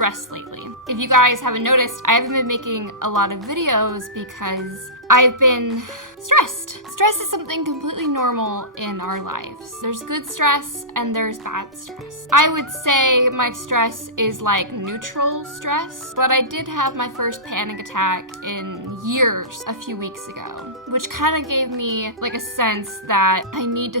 stressed lately. If you guys haven't noticed, I haven't been making a lot of videos because I've been stressed. Stress is something completely normal in our lives. There's good stress and there's bad stress. I would say my stress is like neutral stress, but I did have my first panic attack in years a few weeks ago, which kind of gave me like a sense that I need to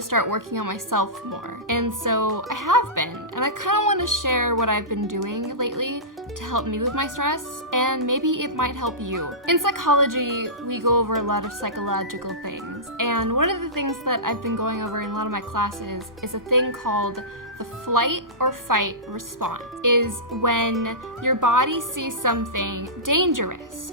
start working on myself more. And so I have been, and I kind of want to share what I've been doing lately to help me with my stress, and maybe it might help you. In psychology, we go over a lot of psychological things, and one of the things that I've been going over in a lot of my classes is a thing called the flight or fight response. Is when your body sees something dangerous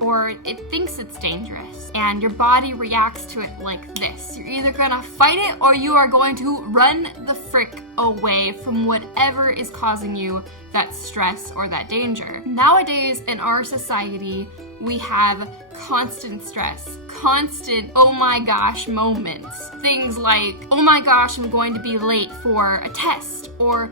or it thinks it's dangerous and your body reacts to it like this. You're either gonna fight it or you are going to run the frick away from whatever is causing you that stress or that danger. Nowadays in our society, we have constant stress, constant oh my gosh moments. Things like, oh my gosh, I'm going to be late for a test, or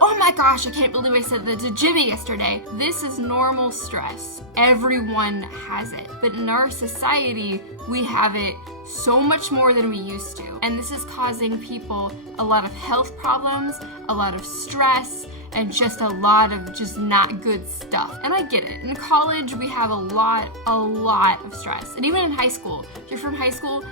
oh my gosh, I can't believe I said that to Jimmy yesterday. This is normal stress. Everyone has it. But in our society, we have it so much more than we used to. And this is causing people a lot of health problems, a lot of stress, and just a lot of just not good stuff. And I get it. In college, we have a lot of stress. And even in high school, if you're from high school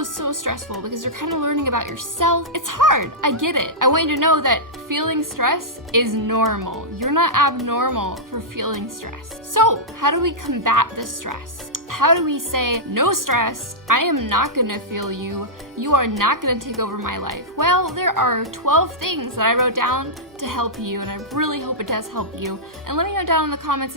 is so stressful because you're kind of learning about yourself. It's hard. I get it. I want you to know that feeling stress is normal. You're not abnormal for feeling stress. So, how do we combat this stress? How do we say, no stress, I am not gonna feel you, you are not gonna take over my life? Well, there are 12 things that I wrote down to help you, and I really hope it does help you. And let me know down in the comments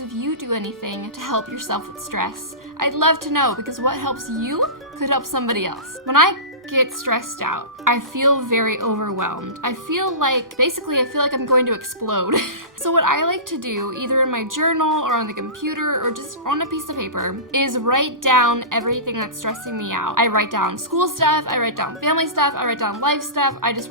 if you do anything to help yourself with stress. I'd love to know, because what helps you could help somebody else. When I get stressed out, I feel very overwhelmed. I feel like I'm going to explode. So what I like to do, either in my journal or on the computer or just on a piece of paper, is write down everything that's stressing me out. I write down school stuff, I write down family stuff, I write down life stuff, I just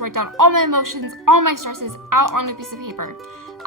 write down all my emotions, all my stresses out on a piece of paper.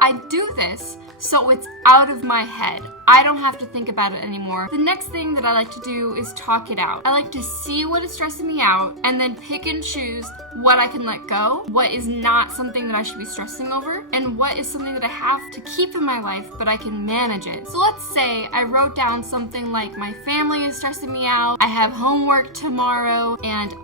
I do this so it's out of my head. I don't have to think about it anymore. The next thing that I like to do is talk it out. I like to see what is stressing me out and then pick and choose what I can let go, what is not something that I should be stressing over, and what is something that I have to keep in my life but I can manage it. So let's say I wrote down something like my family is stressing me out, I have homework tomorrow, and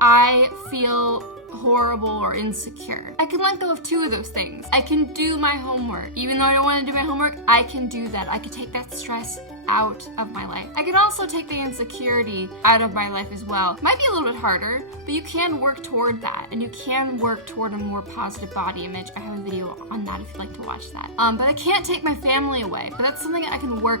I feel horrible or insecure. I can let go of 2 of those things. I can do my homework. Even though I don't want to do my homework, I can do that. I can take that stress out of my life. I can also take the insecurity out of my life as well. Might be a little bit harder, but you can work toward that, and you can work toward a more positive body image. I have a video on that if you'd like to watch that. But I can't take my family away, but that's something that I can work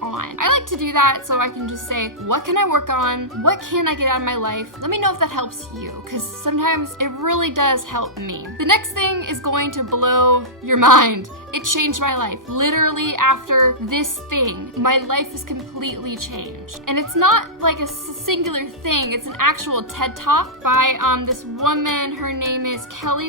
on. I like to do that so I can just say, what can I work on? What can I get out of my life? Let me know if that helps you, because sometimes it really does help me. The next thing is going to blow your mind. It changed my life. Literally after this thing, my life is completely changed. And it's not like a singular thing. It's an actual TED Talk by this woman. Her name is Kelly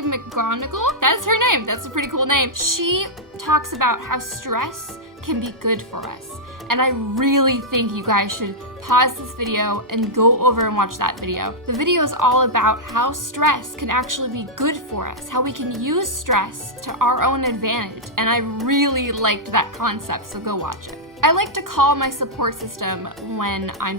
McGonigal. That's her name. That's a pretty cool name. She talks about how stress can be good for us. And I really think you guys should pause this video and go over and watch that video. The video is all about how stress can actually be good for us, how we can use stress to our own advantage. And I really liked that concept, so go watch it. I like to call my support system when I'm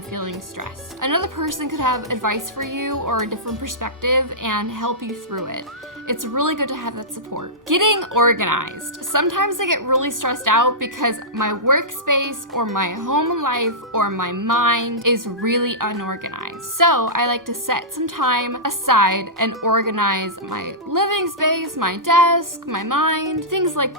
feeling stressed. Another person could have advice for you or a different perspective and help you through it. It's really good to have that support. Getting organized. Sometimes I get really stressed out because my workspace or my home life or my mind is really unorganized. So I like to set some time aside and organize my living space, my desk, my mind, things like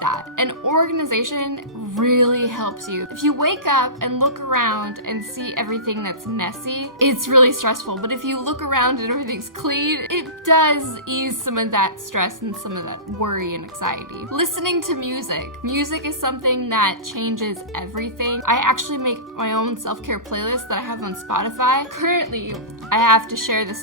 that. And organization really helps you. If you wake up and look around and see everything that's messy, it's really stressful. But if you look around and everything's clean, it does ease some of that stress and some of that worry and anxiety. Listening to music. Music is something that changes everything. I actually make my own self-care playlist that I have on Spotify. Currently, I have to share this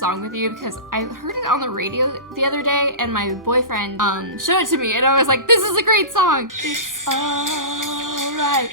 song with you because I heard it on the radio the other day and my boyfriend showed it to me and I was like, this is a great song. It's all alright.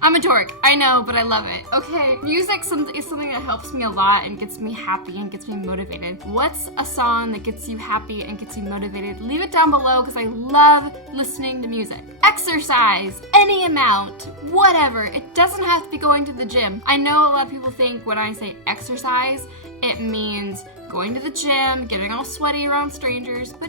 I'm a dork, I know, but I love it. Okay, music is something that helps me a lot and gets me happy and gets me motivated. What's a song that gets you happy and gets you motivated? Leave it down below because I love listening to music. Exercise, any amount, whatever. It doesn't have to be going to the gym. I know a lot of people think when I say exercise, it means going to the gym, getting all sweaty around strangers, but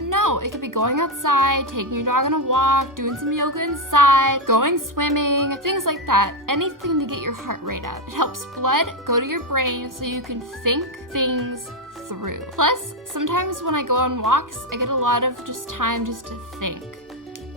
no, it could be going outside, taking your dog on a walk, doing some yoga inside, going swimming, things like that. Anything to get your heart rate up. It helps blood go to your brain so you can think things through. Plus, sometimes when I go on walks, I get a lot of time just to think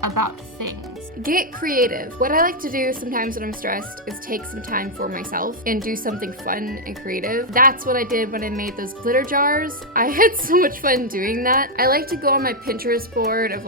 about things. Get creative. What I like to do sometimes when I'm stressed is take some time for myself and do something fun and creative. That's what I did when I made those glitter jars. I had so much fun doing that. I like to go on my Pinterest board of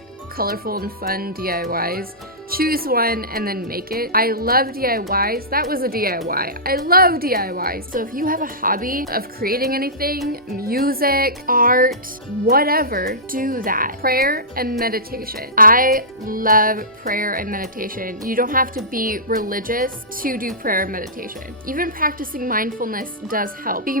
colorful and fun DIYs. Choose one and then make it. I love DIYs. That was a DIY. I love DIYs. So if you have a hobby of creating anything, music, art, whatever, do that. Prayer and meditation. I love prayer and meditation. You don't have to be religious to do prayer and meditation. Even practicing mindfulness does help. Be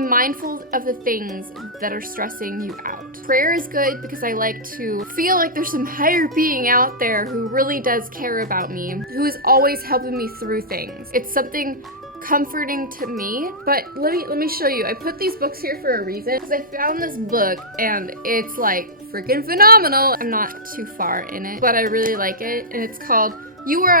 mindful of the things that are stressing you out. Prayer is good because I like to feel like there's some higher being out there who really does care about me, who is always helping me through things. It's something comforting to me, but let me show you. I put these books here for a reason because I found this book and it's freaking phenomenal. I'm not too far in it, but I really like it, and it's called You Are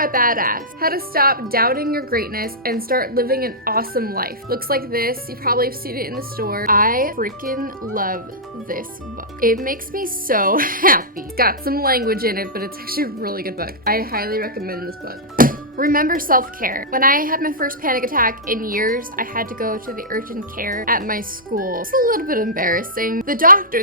a Badass: How to Stop Doubting Your Greatness and Start Living an Awesome Life. Looks like this. You probably have seen it in the store. I freaking love this book. It makes me so happy. It's got some language in it, but it's actually a really good book. I highly recommend this book. Remember self-care. When I had my first panic attack in years, I had to go to the urgent care at my school. It's a little bit embarrassing. The doctor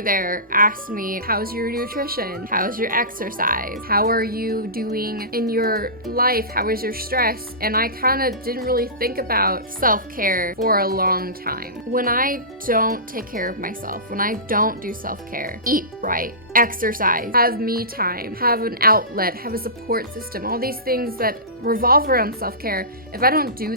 there asked me, how's your nutrition? How's your exercise? How are you doing in your life? How is your stress? And I kind of didn't really think about self-care for a long time. When I don't take care of myself, when I don't do self-care, eat right, exercise, have me time, have an outlet, have a support system, all these things that revolve around self-care. If I don't do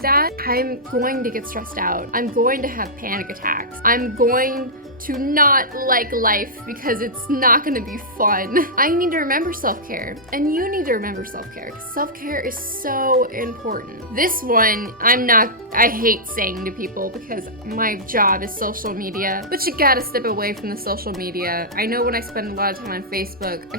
that, I'm going to get stressed out. I'm going to have panic attacks. I'm going to not like life because it's not going to be fun. I need to remember self-care, and you need to remember self-care, because self-care is so important. This one, I hate saying to people because my job is social media, but you gotta step away from the social media. I know when I spend a lot of time on Facebook, I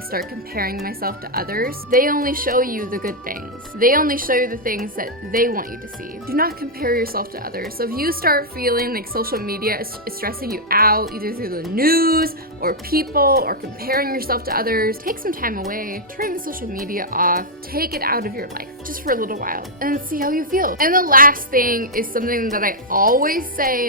start comparing myself to others. They only show you the good things. They only show you the things that they want you to see. Do not compare yourself to others. So if you start feeling like social media is stressing you out, either through the news or people or comparing yourself to others, take some time away, turn the social media off, take it out of your life just for a little while and see how you feel. And the last thing is something that I always say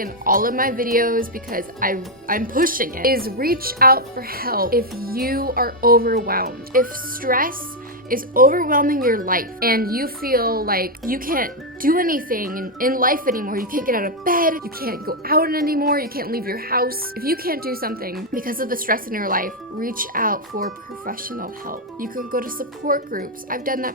in all of my videos because I'm pushing it, is reach out for help if you are overwhelmed. If stress is overwhelming your life and you feel like you can't do anything in life anymore, you can't get out of bed, you can't go out anymore, you can't leave your house. If you can't do something because of the stress in your life, reach out for professional help. You can go to support groups. I've done that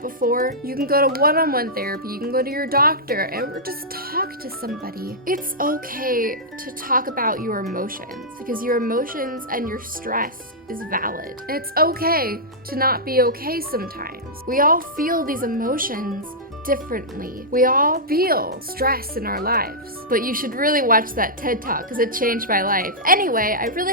before. You can go to one-on-one therapy. You can go to your doctor and just talk to somebody. It's okay to talk about your emotions because your emotions and your stress is valid. And it's okay to not be okay sometimes. We all feel these emotions differently. We all feel stress in our lives, but you should really watch that TED Talk because it changed my life. Anyway, I really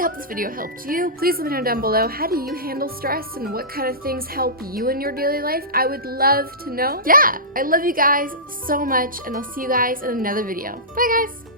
hope this video helped you. Please let me know down below, how do you handle stress and what kind of things help you in your daily life? I would love to know. Yeah, I love you guys so much, and I'll see you guys in another video. Bye guys!